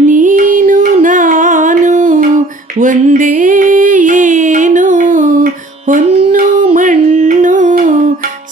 ನೀನು ನಾನು ಒಂದೇ ಏನು, ಹೊನ್ನು ಮಣ್ಣು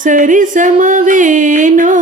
ಸರಿಸಮವೇನೋ.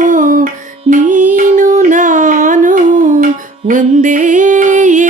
ನೀನು ನಾನು ಒಂದೇ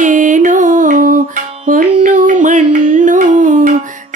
ಏನೋ, ಹೊನ್ನು ಮಣ್ಣು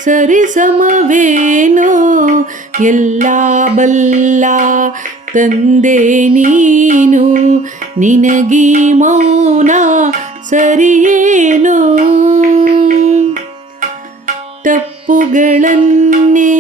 ಸರಿಸಮವೇನೋ. ಎಲ್ಲ ಬಲ್ಲ ತಂದೆ ನೀನು, ನಿನಗೀ ಮೌನ ಸರಿಯೇನೋ. ತಪ್ಪುಗಳನ್ನೇ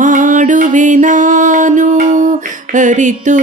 ಮಾಡುವೆ ನಾನು, ಅರಿತು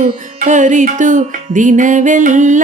ಅರಿತು ದಿನವೆಲ್ಲ.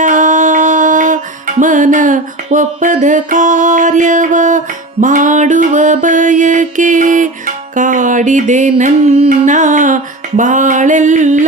ಮನ ಒಪ್ಪದ ಕಾರ್ಯವ ಮಾಡುವ ಬಯಕೆ ಕಾಡಿದೆ ನನ್ನ ಬಾಳೆಲ್ಲ.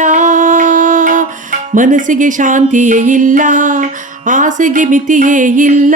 ಮನಸ್ಸಿಗೆ ಶಾಂತಿಯೇ ಇಲ್ಲ, ಆಸೆಗೆ ಮಿತಿಯೇ ಇಲ್ಲ.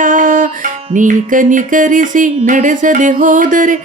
ನೀ ಕನಿಕರಿಸಿ ನಡೆಸದೆ ಹೋದರೆ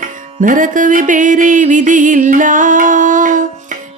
ನರಕವೇ ಬೇರೆ ವಿಧಿಯಿಲ್ಲ.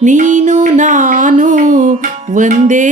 ನೀನು ನಾನು ಒಂದೇ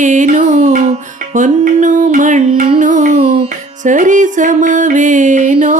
ಏನು, ಹೊನ್ನು ಮಣ್ಣು ಸರಿಸಮವೇನೋ.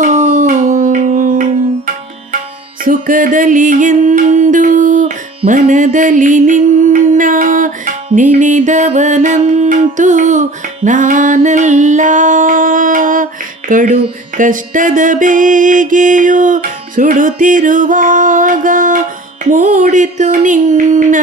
ಸುಖದಲ್ಲಿ ಎಂದು ಮನದಲ್ಲಿ ನಿನ್ನ ನೆನೆದವನಂತೂ ನಾನಲ್ಲ. ಕಡು ಕಷ್ಟದ ಬೇಗೆಯು ಸುಡುತ್ತಿರುವಾಗ ಮೂಡಿತು ನಿನ್ನ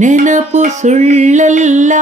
ನೆನಪು ಸುಳ್ಳಲ್ಲ.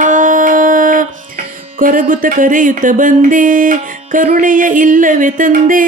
ಕೊರಗುತ್ತ ಕರೆಯುತ್ತ ಬಂದೆ, ಕರುಣೆಯ ಇಲ್ಲವೇ ತಂದೆ.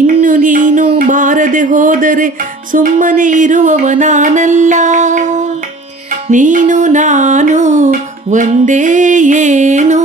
ಇನ್ನು ನೀನು ಬಾರದೆ ಹೋದರೆ ಸುಮ್ಮನೆ ಇರುವವ ನಾನಲ್ಲ. ನೀನು ನಾನು ಒಂದೇ ಏನು,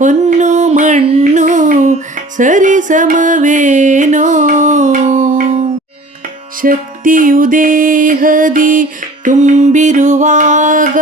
ಹೊನ್ನು ಮಣ್ಣು ಸರಿಸಮವೇನೋ. ಶಕ್ತಿಯು ದೇಹದಿ ತುಂಬಿರುವಾಗ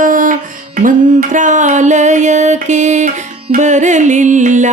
ಮಂತ್ರಾಲಯಕ್ಕೆ ಬರಲಿಲ್ಲ.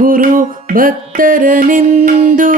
ಗುರು ಭಕ್ತರನೆಂದು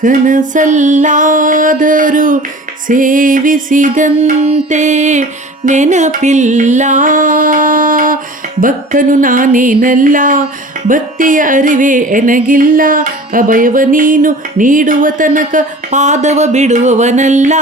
ಕನಸಲ್ಲಾದರೂ ಸೇವಿಸಿದಂತೆ ನೆನಪಿಲ್ಲ. ಭಕ್ತನು ನಾನೇನಲ್ಲ, ಭಕ್ತಿಯ ಅರಿವೇ ಎನಗಿಲ್ಲ. ಅಭಯವ ನೀನು ನೀಡುವ ತನಕ ಪಾದವ ಬಿಡುವವನಲ್ಲ.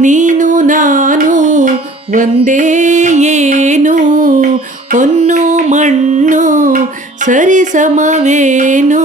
ನೀನು ನಾನು ಒಂದೇ ಏನು, ಹೊನ್ನು ಮಣ್ಣು ಸರಿಸಮವೇನು.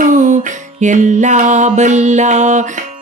ಎಲ್ಲ ಬಲ್ಲ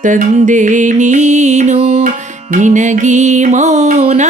ತಂದೆ ನೀನು, ನಿನಗೀ ಮೌನ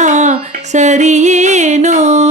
ಸರಿಯೇನೋ.